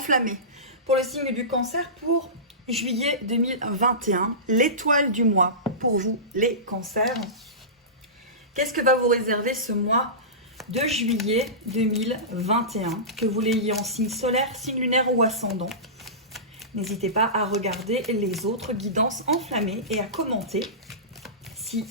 enflammé. Pour le signe du Cancer, pour juillet 2021, l'étoile du mois pour vous, les cancers. Qu'est-ce que va vous réserver ce mois de juillet 2021, que vous l'ayez en signe solaire, signe lunaire ou ascendant? N'hésitez pas à regarder les autres guidances enflammées et à commenter si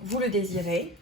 vous le désirez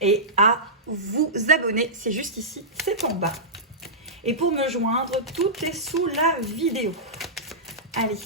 et à vous abonner, c'est juste ici, c'est en bas. Et pour me joindre, tout est sous la vidéo. Allez.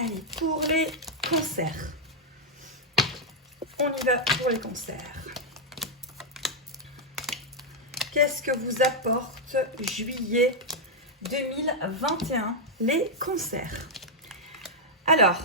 Allez, pour les cancers. On y va pour les cancers. Qu'est-ce que vous apporte juillet 2021, les cancers? Alors,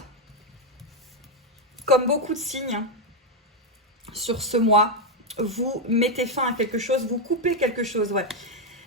comme beaucoup de signes sur ce mois, vous mettez fin à quelque chose, vous coupez quelque chose, ouais.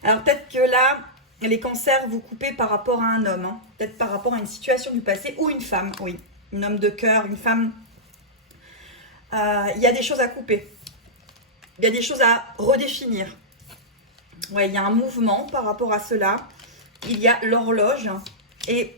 Alors peut-être que là, les cancers, vous coupez par rapport à un homme, hein, peut-être par rapport à une situation du passé, ou une femme, oui, un homme de cœur, une femme. Il y a des choses à couper, il y a des choses à redéfinir. Ouais, il y a un mouvement par rapport à cela. Il y a l'horloge et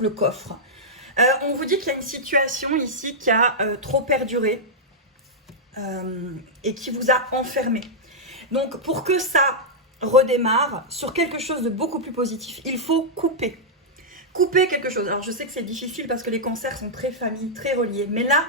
le coffre. On vous dit qu'il y a une situation ici qui a trop perduré et qui vous a enfermé. Donc, pour que ça redémarre sur quelque chose de beaucoup plus positif, il faut couper. Couper quelque chose. Alors, je sais que c'est difficile parce que les cancers sont très familles, très reliés. Mais là,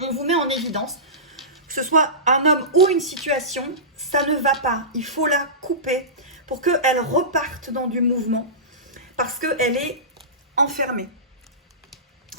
on vous met en évidence, que ce soit un homme ou une situation, ça ne va pas. Il faut la couper pour qu'elle reparte dans du mouvement parce qu'elle est enfermée.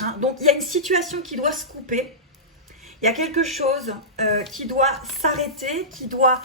Hein, donc, il y a une situation qui doit se couper. Il y a quelque chose qui doit s'arrêter, qui doit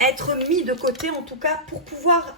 être mis de côté, en tout cas, pour pouvoir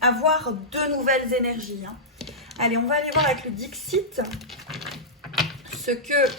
avoir de nouvelles énergies. Hein. Allez, on va aller voir avec le Dixit ce que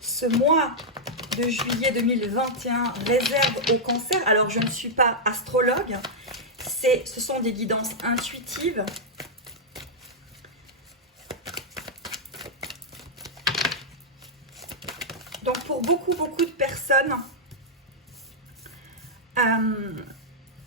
ce mois de juillet 2021 réserve au cancer. Alors, je ne suis pas astrologue, ce sont des guidances intuitives. Donc, pour beaucoup de personnes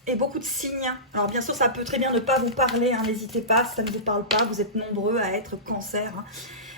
et beaucoup de signes, alors bien sûr, ça peut très bien ne pas vous parler, hein, n'hésitez pas, si ça ne vous parle pas, vous êtes nombreux à être cancer.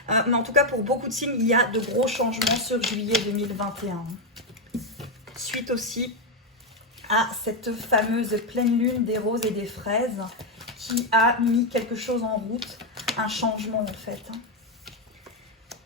Hein. Mais en tout cas, pour beaucoup de signes, il y a de gros changements sur juillet 2021. Suite aussi à cette fameuse pleine lune des roses et des fraises qui a mis quelque chose en route, un changement en fait.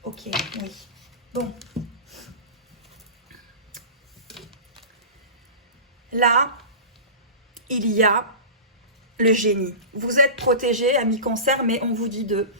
Ok, oui. Bon. Là, il y a le génie. Vous êtes protégé, amis cancer, mais on vous dit de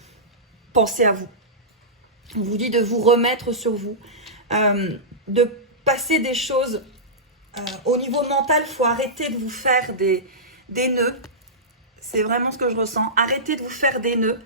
penser à vous. On vous dit de vous remettre sur vous, de passer des choses au niveau mental. Il faut arrêter de vous faire des nœuds. C'est vraiment ce que je ressens. Arrêtez de vous faire des nœuds.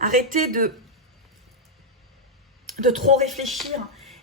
Arrêtez de trop réfléchir.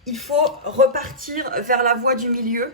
Il faut repartir vers la voie du milieu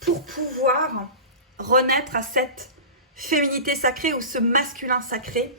pour pouvoir renaître à cette féminité sacrée ou ce masculin sacré,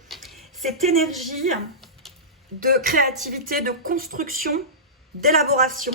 cette énergie de créativité, de construction, d'élaboration.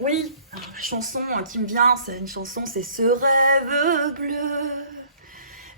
Oui, alors la chanson qui me vient, c'est une chanson, c'est ce rêve bleu.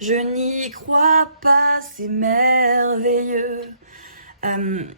Je n'y crois pas, c'est merveilleux. Il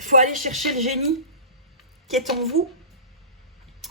faut aller chercher le génie qui est en vous.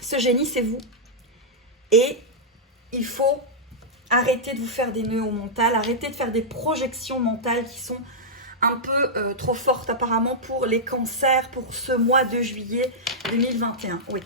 Ce génie, c'est vous. Et il faut arrêter de vous faire des nœuds au mental, arrêter de faire des projections mentales qui sont un peu trop fortes apparemment pour les cancers pour ce mois de juillet 2021. Oui.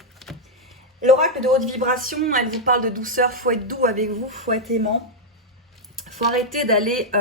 L'oracle de haute vibration, elle vous parle de douceur. Il faut être doux avec vous, il faut être aimant. Il faut arrêter d'aller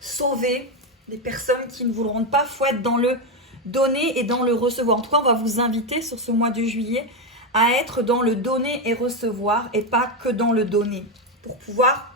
sauver des personnes qui ne vous le rendent pas. Il faut être dans le donner et dans le recevoir. En tout cas, on va vous inviter sur ce mois de juillet à être dans le donner et recevoir et pas que dans le donner pour pouvoir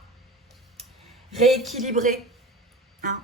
rééquilibrer. Hein.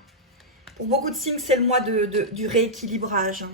Pour beaucoup de signes, c'est le mois du rééquilibrage.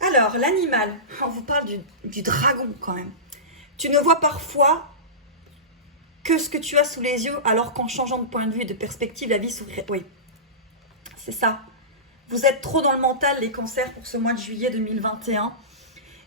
Alors, l'animal, on vous parle du dragon quand même. Tu ne vois parfois que ce que tu as sous les yeux, alors qu'en changeant de point de vue et de perspective, la vie s'ouvrirait. Oui, c'est ça. Vous êtes trop dans le mental, les cancers, pour ce mois de juillet 2021.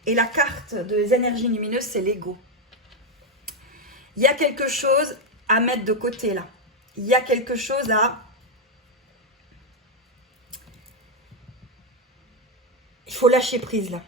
Et la carte des énergies lumineuses, c'est l'ego. Il y a quelque chose à mettre de côté là. Il y a quelque chose à... Il faut lâcher prise là.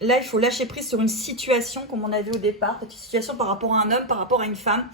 Là, il faut lâcher prise sur une situation comme on avait au départ. Une situation par rapport à un homme, par rapport à une femme.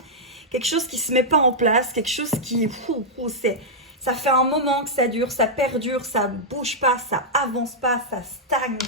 Quelque chose qui ne se met pas en place. Quelque chose qui... Ça fait un moment que ça dure, ça perdure, ça ne bouge pas, ça avance pas, ça stagne,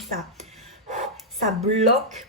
ça bloque.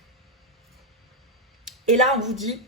Et là, on vous dit...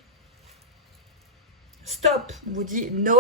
Stop, on vous dit no,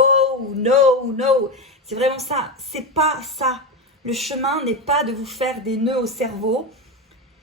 no, no. C'est vraiment ça, c'est pas ça. Le chemin n'est pas de vous faire des nœuds au cerveau.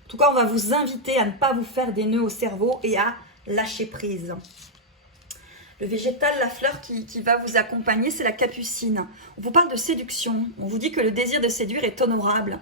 En tout cas, on va vous inviter à ne pas vous faire des nœuds au cerveau et à lâcher prise. Le végétal, la fleur qui va vous accompagner, c'est la capucine. On vous parle de séduction. On vous dit que le désir de séduire est honorable.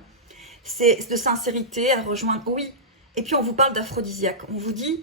C'est de sincérité, à rejoindre, oui. Et puis, on vous parle d'aphrodisiaque. On vous dit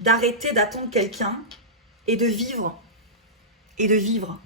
d'arrêter d'attendre quelqu'un et de vivre. Et de vivre.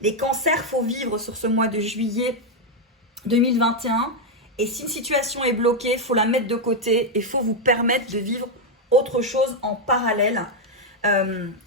Les cancers, faut vivre sur ce mois de juillet 2021. Et si une situation est bloquée, il faut la mettre de côté et il faut vous permettre de vivre autre chose en parallèle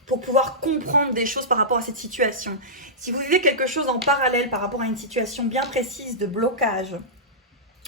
pour pouvoir comprendre des choses par rapport à cette situation. Si vous vivez quelque chose en parallèle par rapport à une situation bien précise de blocage,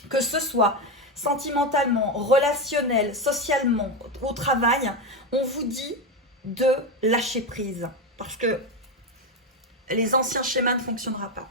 que ce soit sentimentalement, relationnel, socialement, au travail, on vous dit de lâcher prise. Parce que les anciens schémas ne fonctionneront pas.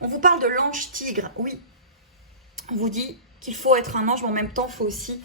On vous parle de l'ange tigre, oui. On vous dit qu'il faut être un ange, mais en même temps, il faut aussi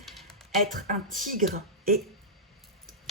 être un tigre et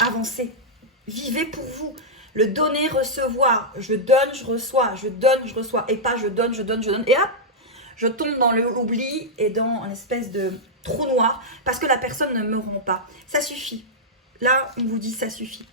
avancer. Vivez pour vous. Le donner, recevoir. Je donne, je reçois. Je donne, je reçois. Et pas je donne, je donne, je donne. Et hop, je tombe dans l'oubli et dans une espèce de trou noir parce que la personne ne me rend pas. Ça suffit. Là, on vous dit ça suffit.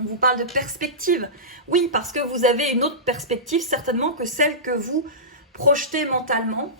On vous parle de perspective. Oui, parce que vous avez une autre perspective, certainement, que celle que vous projetez mentalement,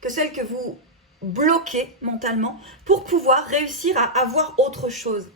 que celle que vous bloquez mentalement, pour pouvoir réussir à avoir autre chose.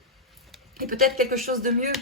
Et peut-être quelque chose de mieux.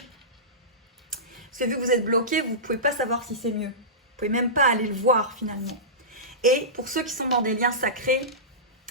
Parce que vu que vous êtes bloqué, vous ne pouvez pas savoir si c'est mieux. Vous ne pouvez même pas aller le voir, finalement. Et pour ceux qui sont dans des liens sacrés,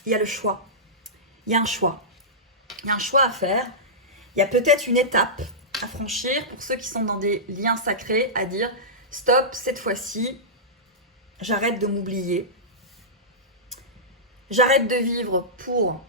il y a le choix. Il y a un choix. Il y a un choix à faire. Il y a peut-être une étape à franchir pour ceux qui sont dans des liens sacrés, à dire stop, cette fois-ci, j'arrête de m'oublier. J'arrête de vivre pour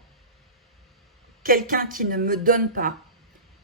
quelqu'un qui ne me donne pas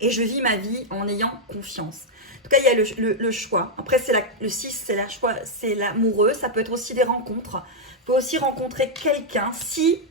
et je vis ma vie en ayant confiance. En tout cas, il y a le choix. Après, le 6, c'est la choix, c'est l'amoureux. Ça peut être aussi des rencontres. Vous pouvez aussi rencontrer quelqu'un si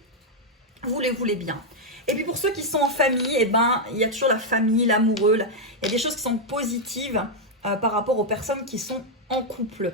vous les voulez bien. Et puis pour ceux qui sont en famille, eh ben, il y a toujours la famille, l'amoureux. Il y a des choses qui sont positives par rapport aux personnes qui sont en couple.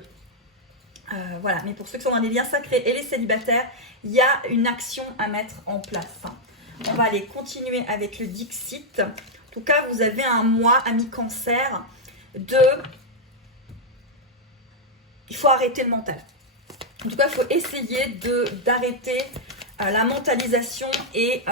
Voilà, mais pour ceux qui sont dans les liens sacrés et les célibataires, il y a une action à mettre en place. On va aller continuer avec le Dixit. En tout cas, vous avez un mois, ami cancer, il faut arrêter le mental. En tout cas, il faut essayer d'arrêter la mentalisation et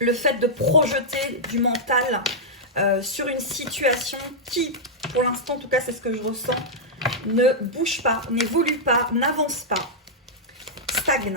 le fait de projeter du mental sur une situation qui, pour l'instant, en tout cas, c'est ce que je ressens, ne bouge pas, n'évolue pas, n'avance pas, stagne.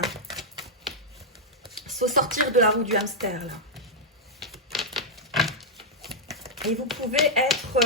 Il faut sortir de la roue du hamster, là. Et vous pouvez être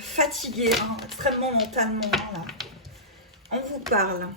fatigué, hein, extrêmement mentalement, hein, là. On vous parle.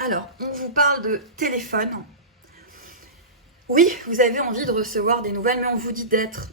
Alors, on vous parle de téléphone. Oui, vous avez envie de recevoir des nouvelles, mais on vous dit d'être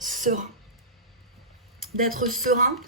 serein. D'être serein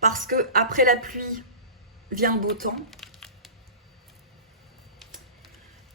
parce que après la pluie vient le beau temps.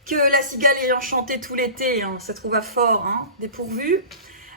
Que la cigale ayant chanté tout l'été, hein, ça trouve à fort, hein, dépourvu.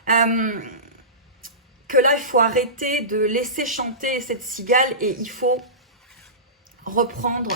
Que là, il faut arrêter de laisser chanter cette cigale et il faut reprendre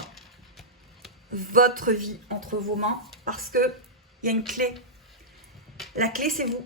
votre vie entre vos mains parce que il y a une clé. La clé, c'est vous.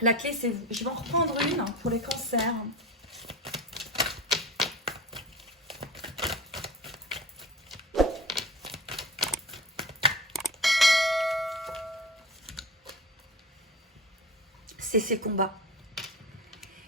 La clé, c'est vous. Je vais en reprendre une pour les cancers. cessez le combat.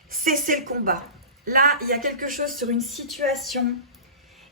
Cessez le combat. Là, il y a quelque chose sur une situation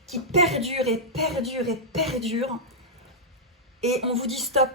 qui perdure et perdure et perdure. Et on vous dit stop,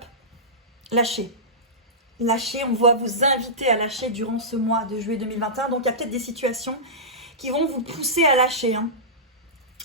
lâchez. Lâchez, on va vous inviter à lâcher durant ce mois de juillet 2021. Donc il y a peut-être des situations qui vont vous pousser à lâcher.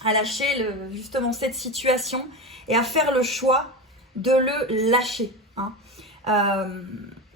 À lâcher justement cette situation et à faire le choix de le lâcher.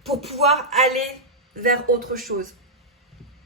Pour pouvoir aller vers autre chose.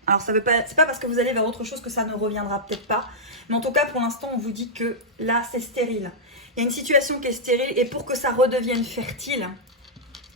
Alors c'est pas parce que vous allez vers autre chose que ça ne reviendra peut-être pas. Mais en tout cas, pour l'instant, on vous dit que là, c'est stérile. Il y a une situation qui est stérile et pour que ça redevienne fertile,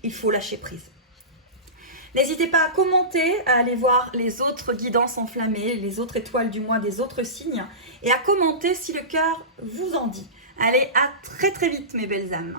il faut lâcher prise. N'hésitez pas à commenter, à aller voir les autres guidances enflammées, les autres étoiles du mois des autres signes et à commenter si le cœur vous en dit. Allez, à très très vite mes belles âmes.